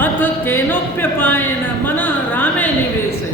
अथ केनोप्यपायेन मनः रामे निवेशे,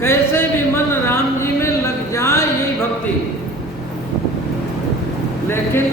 कैसे भी मन राम जी में लग जाए यही भक्ति। लेकिन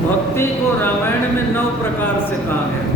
भक्ति को रामायण में 9 प्रकार से कहा गया,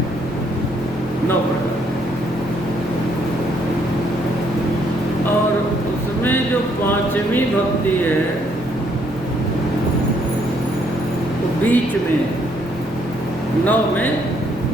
9 प्रकार। और उसमें जो 5वीं भक्ति है वो बीच में, 9 में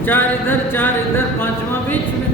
4 इधर 4 इधर, 5वां बीच में।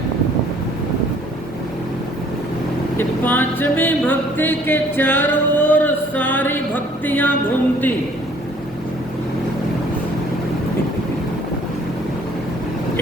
कि 5वीं भक्ति के चारों ओर सारी भक्तियां घूमती।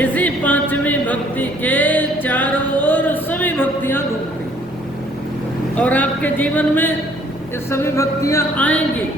इसी 5वीं भक्ति के चारों ओर सभी भक्तियां घूमती और आपके जीवन में ये सभी भक्तियां आएंगी,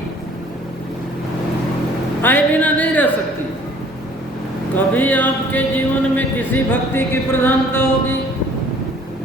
आए बिना नहीं रह सकती। कभी आपके जीवन में किसी भक्ति की प्रधानता होगी,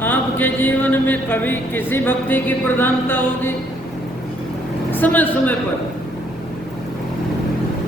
आपके जीवन में कभी किसी भक्ति की प्रधानता होगी, समय समय पर।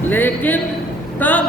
लेकिन तब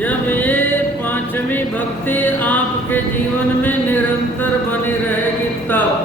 जब ये 5वीं भक्ति आपके जीवन में निरंतर बनी रहेगी तब।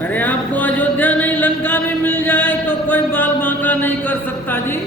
अरे आपको अयोध्या नहीं लंका भी मिल जाए तो कोई बाल बांका नहीं कर सकता जी,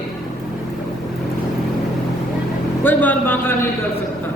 कोई बाल बांका नहीं कर सकता।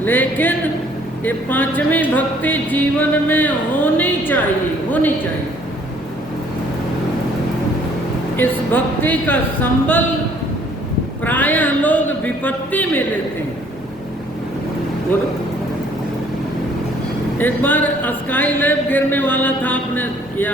लेकिन ये 5वीं भक्ति जीवन में होनी चाहिए, होनी चाहिए। इस भक्ति का संबल प्रायः लोग विपत्ति में लेते हैं। एक बार स्काई लैब गिरने वाला था, आपने किया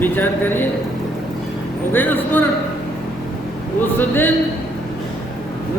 विचार करिए, हो गया स्मरण। उस दिन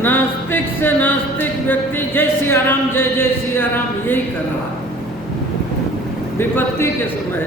नास्तिक से नास्तिक व्यक्ति जय सिया राम, जय जय सिया राम यही कर रहा। विपत्ति के समय,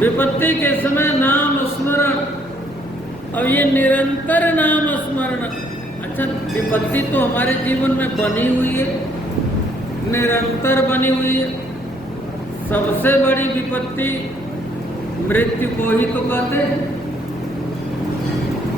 विपत्ति के समय नाम स्मरण, और ये निरंतर नाम स्मरण। अच्छा, विपत्ति तो हमारे जीवन में बनी हुई है, निरंतर बनी हुई है। सबसे बड़ी विपत्ति मृत्यु को ही तो कहते हैं।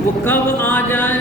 वो कब आ जाए,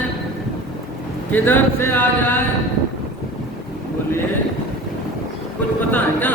किधर से आ जाए, बोलिए, कुछ पता है क्या?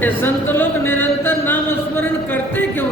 ये संत लोग निरंतर नाम स्मरण करते क्यों?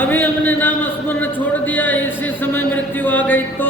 अभी हमने नाम स्मरण छोड़ दिया, इसी समय मृत्यु आ गई तो।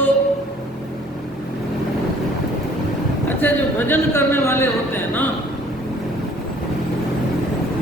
अच्छा, जो भजन करने वाले होते हैं ना,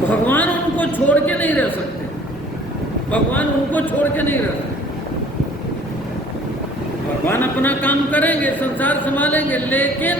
भगवान उनको छोड़ के नहीं रह सकते, भगवान उनको छोड़ के नहीं रह सकते। भगवान अपना काम करेंगे, संसार संभालेंगे, लेकिन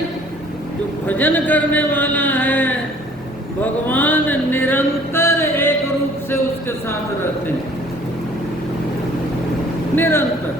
जो भजन करने वाला है भगवान निरंतर एक रूप से उसके साथ रहते हैं, निरंतर।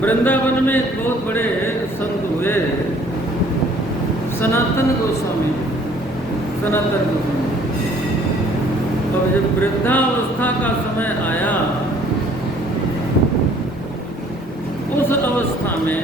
वृंदावन में एक बहुत बड़े संत हुए, सनातन गोस्वामी, सनातन गोस्वामी। तो जब वृद्धावस्था का समय आया, उस अवस्था में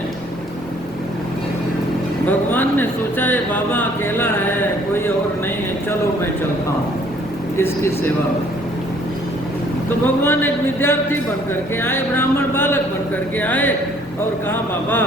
भगवान ने सोचा ये बाबा अकेला है, कोई और नहीं है, चलो मैं चलता हूँ इसकी सेवा में। तो भगवान एक विद्यार्थी बन करके आए, ब्राह्मण बालक बन करके आए और कहा, बाबा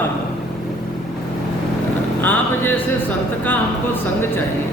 आप जैसे संत का हमको संग चाहिए।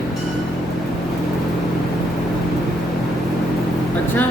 अच्छा,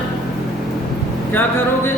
क्या करोगे?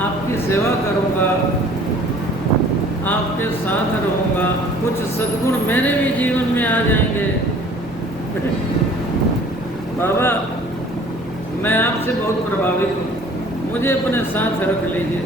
आपकी सेवा करूँगा, आपके साथ रहूँगा, कुछ सद्गुण मेरे भी जीवन में आ जाएंगे। बाबा मैं आपसे बहुत प्रभावित हूँ, मुझे अपने साथ रख लीजिए।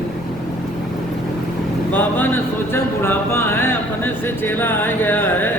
बाबा ने सोचा बुढ़ापा है, अपने से चेला आ गया है,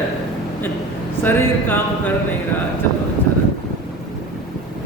शरीर काम कर नहीं रहा, चलो चलो।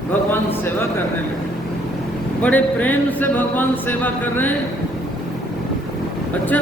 भगवान सेवा करने लगे, बड़े प्रेम से भगवान सेवा कर रहे हैं। अच्छा,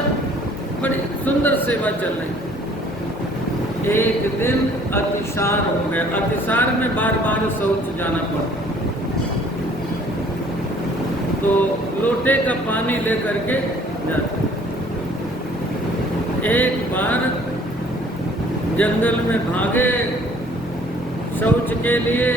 बड़ी सुंदर सेवा चल रही। एक दिन अतिसार हो गया, अतिसार में बार बार शौच जाना पड़ता, तो लोटे का पानी लेकर के जाते। एक बार जंगल में भागे शौच के लिए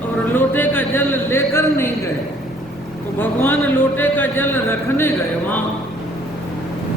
और लोटे का जल लेकर नहीं गए, तो भगवान लोटे का जल रखने गए वहां,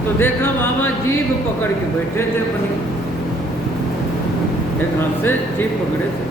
तो देखा बाबा जीभ पकड़ के बैठे थे अपनी, एक हाथ से जीभ पकड़े थे।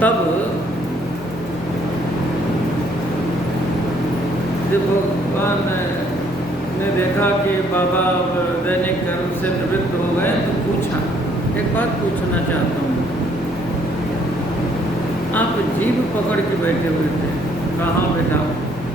तब जब भगवान ने देखा कि बाबा दैनिक कर्म से निवृत्त हो गए, तो पूछा, एक बात पूछना चाहता हूँ, आप जीभ पकड़ के बैठे हुए थे, कहाँ बैठा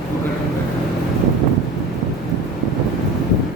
पकड़ के बैठा,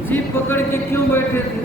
जीभ पकड़ के क्यों बैठे थे?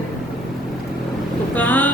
तो कहा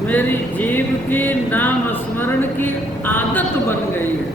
मेरी जीभ की नाम स्मरण की आदत बन गई है,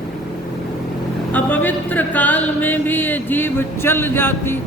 अपवित्र काल में भी ये जीभ चल जाती।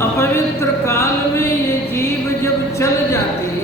अपवित्र काल में ये जीभ जब चल जाती,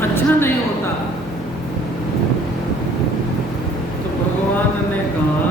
अच्छा नहीं होता। तो भगवान ने कहा,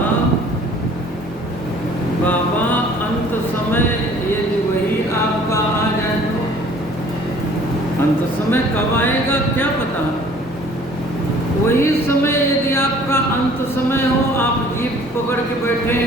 बाबा अंत समय यदि वही आपका आ जाए तो, अंत समय कब आएगा क्या पता, वही समय यदि आपका अंत समय हो, आप जीभ पकड़ के बैठे,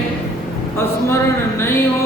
स्मरण नहीं हो,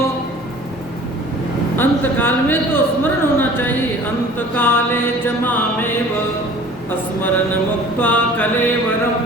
अंत काल में तो स्मरण होना चाहिए। अंत काले च मामेव स्मरण मुक्त्वा कलेवरम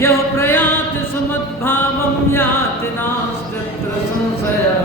यह प्रयाति समद्भावम याति नास्त्यत्र संशयः।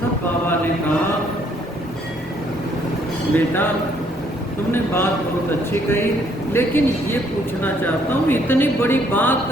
तब बाबा ने कहा, बेटा तुमने बात बहुत अच्छी कही, लेकिन ये पूछना चाहता हूँ, इतनी बड़ी बात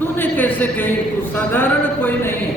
तूने कैसे कही? तू साधारण कोई नहीं।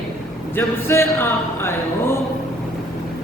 जब से आप आए हो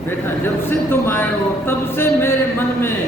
बेटा, जब से तुम आए हो तब से मेरे मन में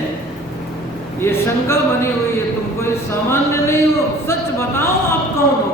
ये शंका बनी हुई है, तुम कोई सामान्य नहीं हो। सच बताओ आप कौन हो,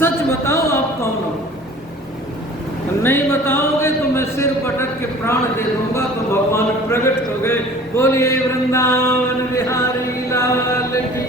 सच बताओ आप कौन हो। नहीं बताओगे तो मैं सिर पटक के प्राण दे दूंगा। तो भगवान प्रकट हो गए, बोलिए वृंदावन बिहारी लाल की।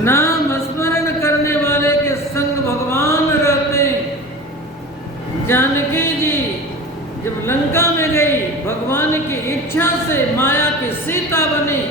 नाम स्मरण करने वाले के संग भगवान रहते। जानकी जी जब लंका में गई, भगवान की इच्छा से माया की सीता बनी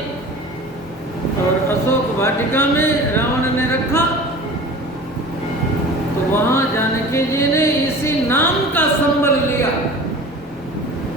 और अशोक वाटिका में रावण ने रखा, तो वहां जानकी जी ने इसी नाम का संबल लिया।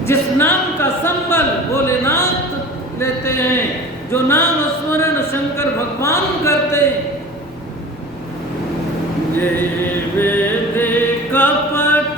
जिस नाम का संबल भोलेनाथ लेते हैं, जो नाम स्मरण शंकर भगवान करते। जय वेदे कपट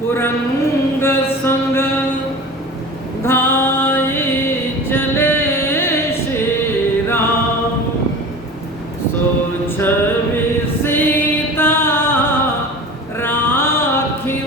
कुरंग संग धाई चले श्री राम। सो छवि सीता राखी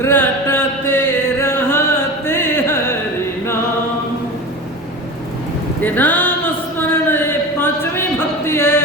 रटते रहते हरि नाम। ये नाम स्मरण एक पांचवी भक्ति है।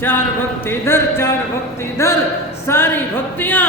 चार भक्ति इधर, चार भक्ति इधर, सारी भक्तियां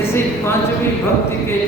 इसी पांचवी भक्ति के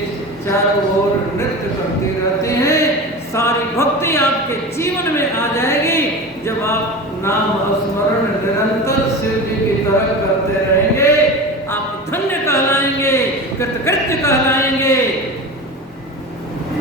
चारों ओर नृत्य करते रहते हैं। सारी भक्ति आपके जीवन में आ जाएगी जब आप नाम स्मरण निरंतर शिव जी की तरह करते रहेंगे। आप धन्य कहलाएंगे, कृतकृत्य कहलाएंगे।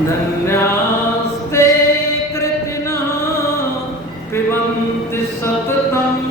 धन्यास्ते कृतिनः पिबन्ति सततम्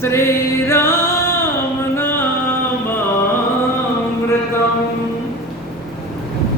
श्री राम नामामृतम्।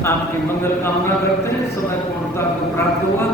आपकी मंगल कामना करते हैं, समय पूर्णता को प्राप्त हुआ।